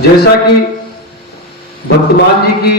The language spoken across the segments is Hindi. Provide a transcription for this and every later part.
जैसा कि भक्तमान जी की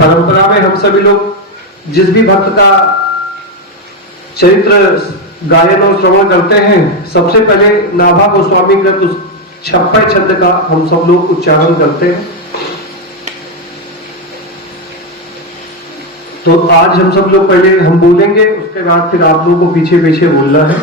परंपरा में हम सभी लोग जिस भी भक्त का चरित्र गायन और श्रवण करते हैं, सबसे पहले नाभा गोस्वामी कृत उस 56 छंद का हम सब लोग उच्चारण करते हैं। तो आज हम सब लोग पहले हम बोलेंगे, उसके बाद फिर आप लोगों को पीछे पीछे बोलना है।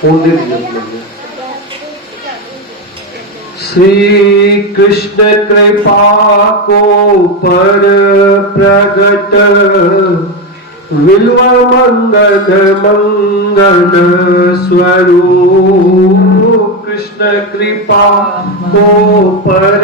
फोन दे दीजिए। श्री कृष्ण कृपा को पर प्रगट विल्व मंगल मंगल स्वरूप। कृष्ण कृपा को पर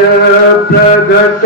प्रगट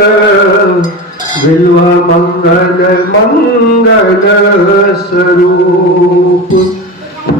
विल्व मंगल मंगल स्वरूप।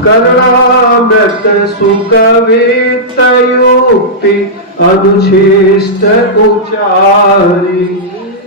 करुणामृत सुकवित युक्ति अनुच्छेष्ट उचारी।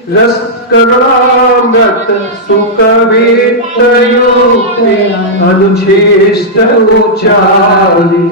रस करुणामृत सुकवित युक्ति अनुच्छेष्ट उचारी।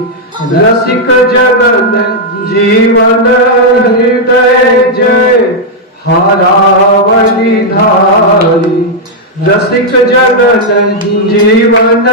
रसिक जगन जीवन हृदय जय हारावली धारी। रसिक जगन जीवन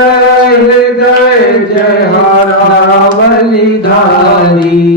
हृदय जय हारावली धारी।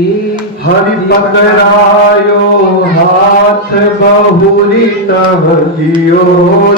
हरि पकड़ायो हाथ बहुरी तब लियो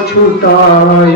छुटाई।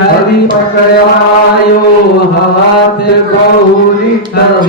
हरि पकड़ायो हाथ बहुरी तब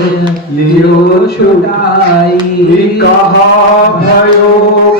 लियो छुटाई। कहा भयो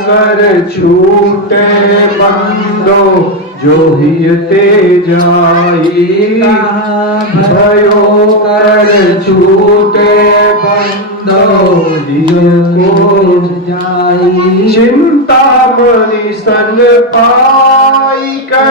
कर छूटे बंदो जो हियते जाई। भयो कर छूटे बंदो हियते जाई। चिंता मणि सन पाई के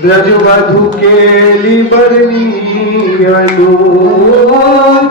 ब्रजवधु केली बरनी अनु।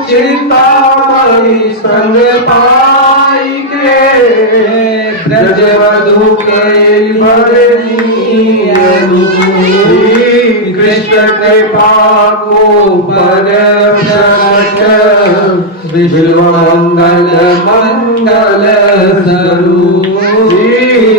चिंता मणि सन पाई के ब्रजवधु केली बरनी अनु। कृष्ण कृपा को पर प्रगट विल्व मंगल मंगल स्वरूप।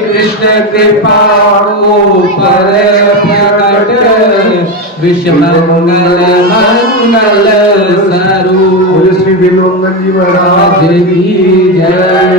कृष्ण कृपा को पर प्रगट विश्व मंगल मंगल स्वरूप। श्री विल्व मंगल जी महाराज की जय।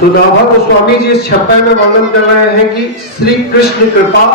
तो नाभा गोस्वामी जी इस 56 में वर्णन कर रहे हैं कि श्री कृष्ण कृपा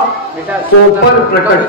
को पर प्रकट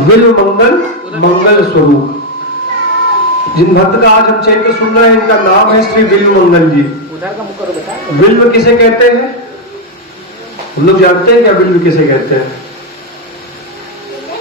विल्व मंगल मंगल स्वरूप। जिन भक्त का आज हम चैत्र सुन रहे हैं, इनका नाम है श्री विल्व मंगल जी। विल्व किसे कहते हैं? हम लोग जानते हैं क्या विल्व किसे कहते हैं?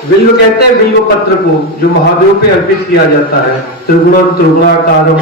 विल्व कहते हैं विल्व पत्र को, जो महादेव पे अर्पित किया जाता है। त्रिगुणम त्रिगुणाकारम,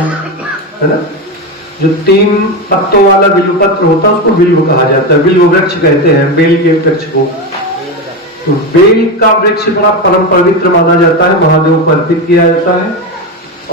है ना? जो 3 पत्तों वाला विल्व पत्र होता है उसको विल्व कहा जाता है। विल्व वृक्ष कहते हैं बेल के वृक्ष को। तो बेल का वृक्ष बड़ा परम पवित्र माना जाता है, महादेव को अर्पित किया जाता है।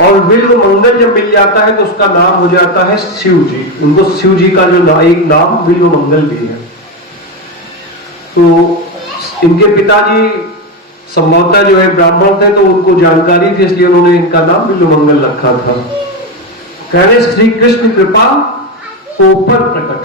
और विल्व मंगल जब मिल जाता है तो उसका नाम हो जाता है शिव जी। उनको शिव जी का जो एक नाम विल्व मंगल भी है। तो इनके पिताजी संभवतः जो है ब्राह्मण थे, तो उनको जानकारी थी, इसलिए उन्होंने इनका नाम विल्व मंगल रखा था। कह रहे श्री कृष्ण कृपा कोपर प्रकट।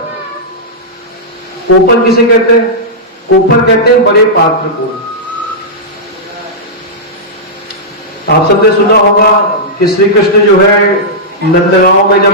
कोपर किसे कहते हैं? कोपर कहते हैं बड़े पात्र को। आप सबने सुना होगा कि श्री कृष्ण जो है नंदगांव में जब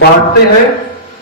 बांटते हैं,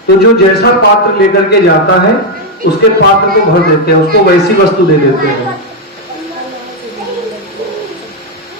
तो जो जैसा पात्र लेकर के जाता है उसके पात्र को भर देते हैं, उसको वैसी वस्तु दे देते हैं।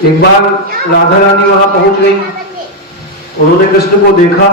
एक बार राधा रानी वहां पहुंच गई, उन्होंने कृष्ण को देखा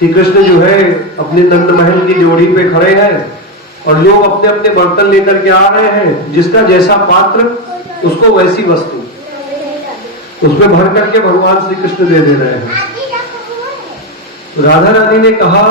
कि कृष्ण जो है अपने नंद महल की जोड़ी पे खड़े हैं और लोग अपने अपने बर्तन लेकर के आ रहे हैं, जिसका जैसा पात्र उसको वैसी वस्तु उसमें भर करके भगवान श्री कृष्ण दे रहे हैं। राधा रानी ने कहा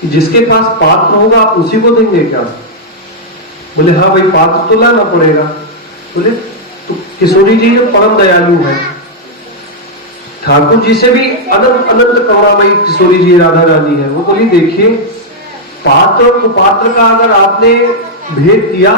कि जिसके पास पात्र होगा आप उसी को देंगे क्या? बोले हाँ भाई, पात्र तो लाना पड़ेगा। बोले तो किशोरी जी जो परम दयालु है, ठाकुर जी से भी अनंत अनंत करुणामयी किशोरी जी राधा रानी है। वो बोली देखिए, पात्र और कुपात्र का अगर आपने भेद किया,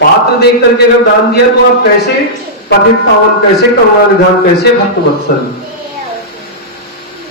पात्र देख करके अगर दान दिया, तो आप कैसे पतित पावन, कैसे करुणा निधान, कैसे भक्त वत्सल।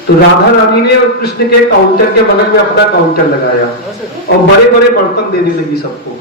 तो राधा रानी ने कृष्ण के काउंटर के बगल में अपना काउंटर लगाया और बड़े बड़े बर्तन देने लगी सबको।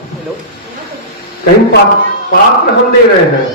कहीं पात्र हम दे रहे हैं,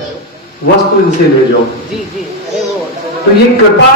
वस्तु इनसे ले जाओ। तो ये कृपा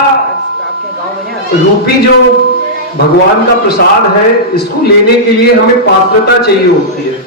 रूपी जो भगवान का प्रसाद है, इसको लेने के लिए हमें पात्रता चाहिए होती है।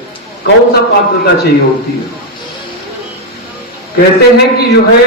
कौन सा पात्रता चाहिए होती है? कहते हैं कि जो है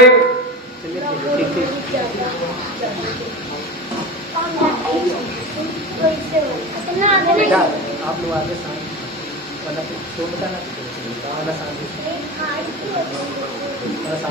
आप लोग आगे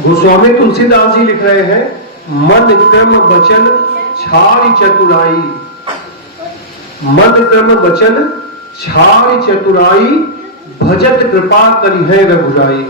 गोस्वामी तुलसीदास जी लिख रहे हैं, मन क्रम वचन छारी चतुराई, मन क्रम वचन छारी चतुराई, भजत कृपा करी है रघुराई।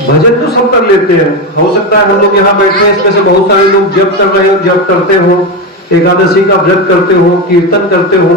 भजन तो सब कर लेते हैं, हो सकता है हम लोग यहाँ बैठे हैं, इसमें से बहुत सारे लोग जप कर रहे हो, जप करते हो, एकादशी का व्रत करते हो, कीर्तन करते हो,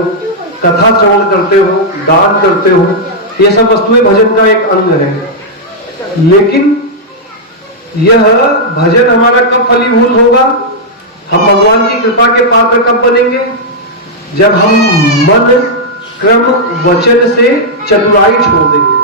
कथा श्रवण करते हो, दान करते हो, ये सब वस्तुएं भजन का एक अंग है। लेकिन यह भजन हमारा कब फलीभूत होगा? हम भगवान की कृपा के पात्र कब बनेंगे? जब हम मन क्रम वचन से चतुराई छोड़ देंगे।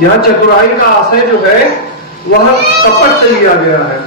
यह चतुराई का आशय जो है वह कपट से लिया गया है,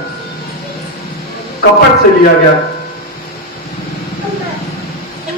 कपट से लिया गया।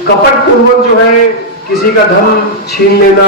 कपट पूर्वक जो है किसी का धन छीन लेना,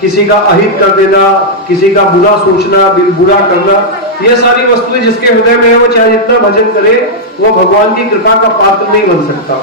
किसी का अहित कर देना, किसी का बुरा सोचना, बुरा करना, ये सारी वस्तुएं जिसके हृदय में है वो चाहे जितना भजन करे वो भगवान की कृपा का पात्र नहीं बन सकता,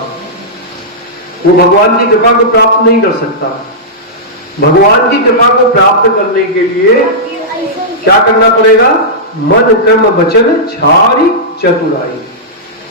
वो भगवान की कृपा को प्राप्त नहीं कर सकता। भगवान की कृपा को प्राप्त करने के लिए क्या करना पड़ेगा? मन क्रम वचन छारी चतुराई,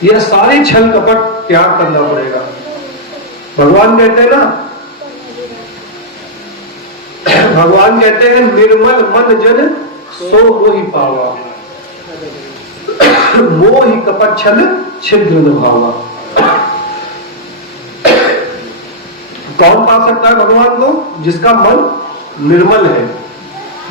यह सारे छल कपट त्याग करना पड़ेगा। भगवान कहते हैं ना, भगवान कहते हैं निर्मल मन जन सो मोहि पावा, मोहि कपट छल छिद्र न भावा। कौन पा सकता है भगवान को? जिसका मन निर्मल है,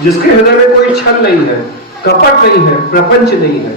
जिसके हृदय में कोई छल नहीं है, कपट नहीं है, प्रपंच नहीं है,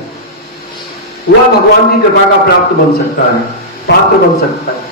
वह भगवान की कृपा का प्राप्त बन सकता है, पात्र बन सकता है,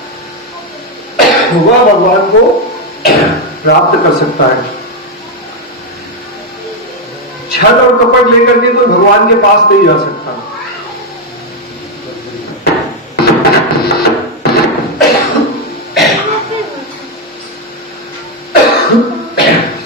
वह भगवान को प्राप्त कर सकता है। छल और कपट लेकर के तो भगवान के पास नहीं जा सकता।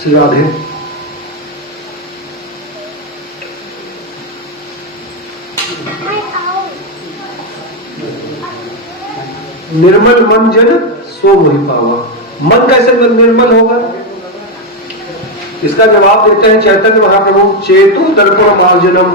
श्री राधे। निर्मल मन जन सो मोहि पावा। मन कैसे निर्मल होगा? इसका जवाब देते हैं चैतन्य महाप्रभु, चेतु दर्पण मार्जनम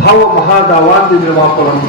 भव महादावाद्य निर्वापनम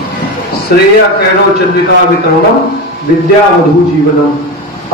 श्रेय कैरव चंद्रिका वितरणम विद्या वधु जीवनम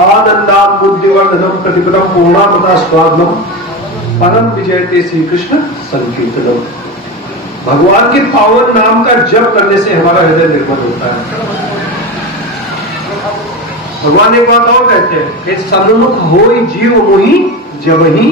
आनंदाम बुद्धिवर्धनम प्रतिपदम पूर्णामता स्वादनम परम विजयते श्री कृष्ण संकीर्तनम। भगवान के पावन नाम का जप करने से हमारा हृदय निर्मल होता है। भगवान एक बात और कहते हैं कि सन्मुख होई जीव मोहि जबहि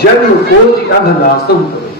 जन्म कोटि अघनाशम करहि।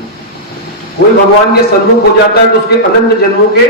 कोई भगवान के सन्मुख हो जाता है तो उसके अनंत जन्मों के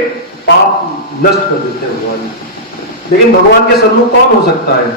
पाप नष्ट कर देते हैं भगवान। लेकिन भगवान के सन्मुख कौन हो सकता है?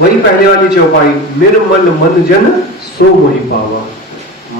वही पहले वाली चौपाई, निर्मल मन जन सो मोहि पावा।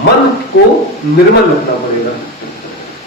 मन को निर्मल रखना पड़ेगा।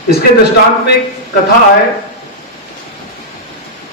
इसके दृष्टांत में एक कथा है।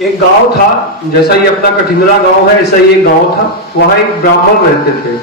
एक गांव था, जैसा ये अपना कठिंगरा गांव है ऐसा ही एक गांव था। वहां एक ब्राह्मण रहते थे,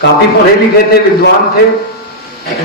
काफी पढ़े लिखे थे, विद्वान थे,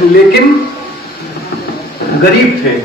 लेकिन गरीब थे।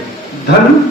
धन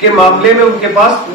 के मामले में उनके पास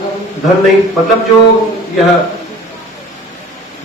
धन नहीं, मतलब जो यह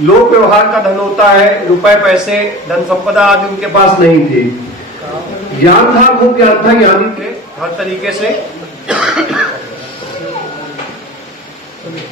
लोक व्यवहार का धन होता है, रुपए पैसे धन संपदा आदि उनके पास नहीं थे। ज्ञान था, खूब ज्ञान था, ज्ञानी थे हर तरीके से,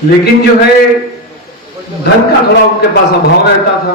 लेकिन जो है धन का थोड़ा उनके पास अभाव रहता था।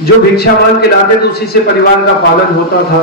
जो भिक्षा मांग के लाते थे उसी से परिवार का पालन होता था।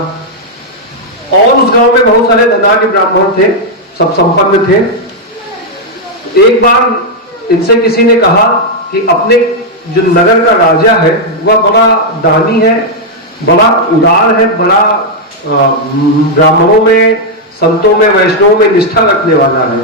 और उस गांव में बहुत सारे धनाढ्य ब्राह्मण थे, सब संपन्न थे। एक बार इनसे किसी ने कहा कि अपने जो नगर का राजा है वह बड़ा दानी है बड़ा उदार है, बड़ा ब्राह्मणों में, संतों में, वैष्णवों में निष्ठा रखने वाला है।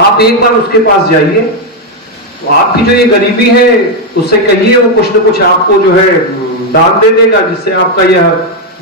आप एक बार उसके पास जाइए, तो आपकी जो ये गरीबी है उससे कहिए, वो कुछ न कुछ आपको जो है दान दे देगा, जिससे आपका यह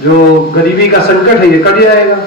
जो गरीबी का संकट है ये कट जाएगा।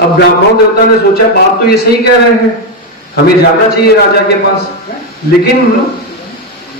अब ब्राह्मण देवता ने सोचा बात तो ये सही कह रहे हैं, हमें जाना चाहिए राजा के पास, लेकिन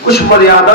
कुछ मर्यादा